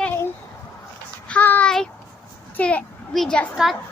Okay. Hi. Today we just got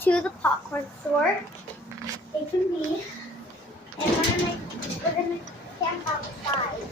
to the popcorn store. H&B, and we're gonna camp outside.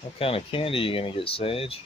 What kind of candy are you gonna get, Sage?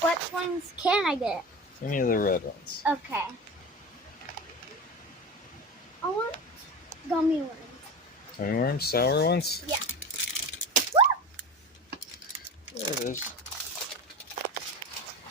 What ones can I get? Any of the red ones. Okay. I want gummy ones. Gummy worms? Sour ones? Yeah. There it is.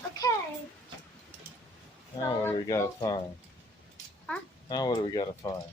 Okay. Now what do we gotta find? Huh? Now what do we gotta find?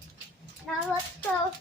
Now let's go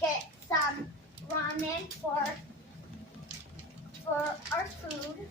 get some ramen for our food.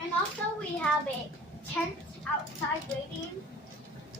And also we have a tent outside waiting.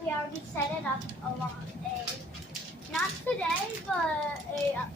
We already set it up not today, but a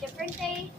different day.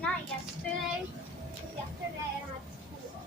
Not yesterday. Because yesterday I had school.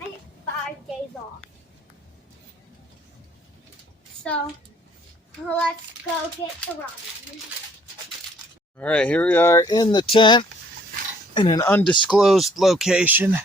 I had 5 days off. So let's go get the ramen. Alright, here we are in the tent in an undisclosed location.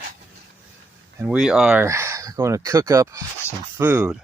And we are going to cook up some food.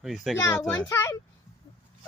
What do you think about that? Yeah, one time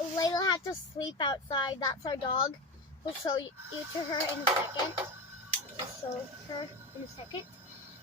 Layla had to sleep outside. That's our dog. We'll show you to her in a second.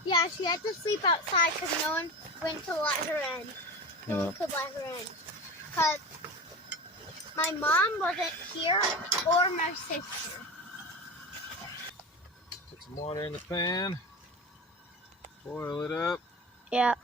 Yeah, she had to sleep outside because no one went to let her in. No one could let her in. Because my mom wasn't here or my sister. Put some water in the pan. Boil it up. Yep.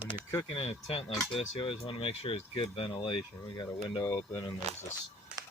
When you're cooking in a tent like this, you always want to make sure it's good ventilation. We got a window open and there's this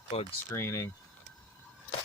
bug screening. Yeah.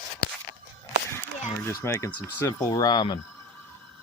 And we're just making some simple ramen.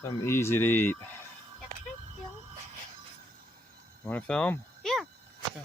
Something easy to eat. Yep. Can I film? You want to film? Yeah. Okay.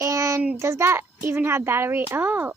And does that even have battery? Oh.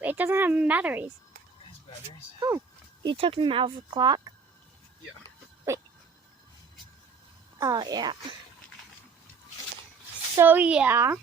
It doesn't have batteries. There's batteries. Oh. You took them out of the clock? Yeah. Wait. Oh, yeah. So, yeah.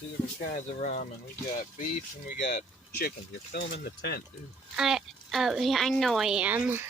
Two different kinds of ramen. We got beef and we got chicken. You're filming the tent, dude. I know I am.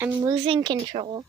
I'm losing control.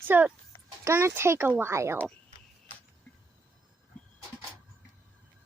So it's gonna take a while.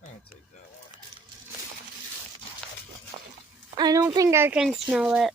I'll take that one. I don't think I can smell it.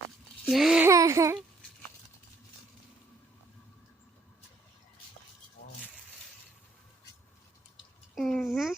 Mm-hmm.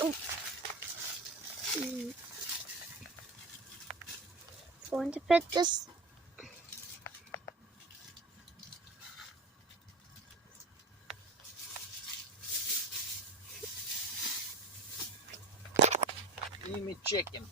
Oh. Going to fit this. Creamy chicken.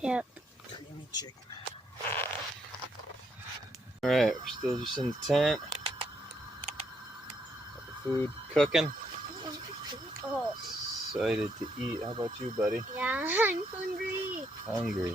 Yep. Creamy chicken. Alright, we're still just in the tent. Got the food cooking. Oh. Excited to eat. How about you, buddy? Yeah, I'm hungry. Hungry.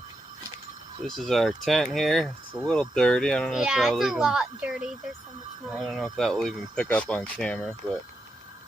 So this is our tent here. It's a little dirty. I don't know if Yeah, that'll it's a even. lot dirty. There's so much I more. don't know if that will even pick up on camera, but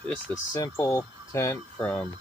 just a simple tent from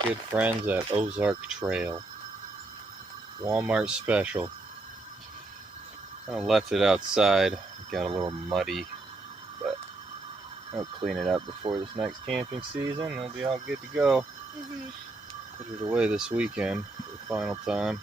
good friends at Ozark Trail. Walmart special. I left it outside. It got a little muddy, but I'll clean it up before this next camping season. It'll be all good to go. Mm-hmm. Put it away this weekend for the final time.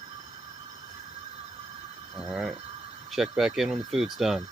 Alright. Check back in when the food's done.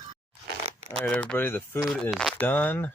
Alright, everybody, the food is done.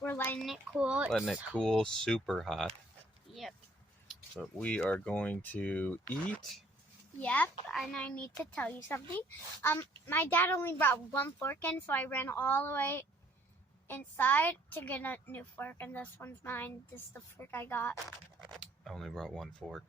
We're letting it cool. Letting it cool, super hot. Yep. But we are going to eat. Yep, and I need to tell you something. My dad only brought one fork in, so I ran all the way inside to get a new fork, and this one's mine. This is the fork I got. I only brought one fork.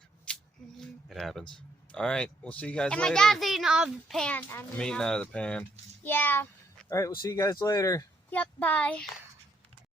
Mm-hmm. It happens. Alright, we'll see you guys and later. My dad's eating out of the pan. I'm eating out of the pan. Yeah. Alright, we'll see you guys later. Yep, bye.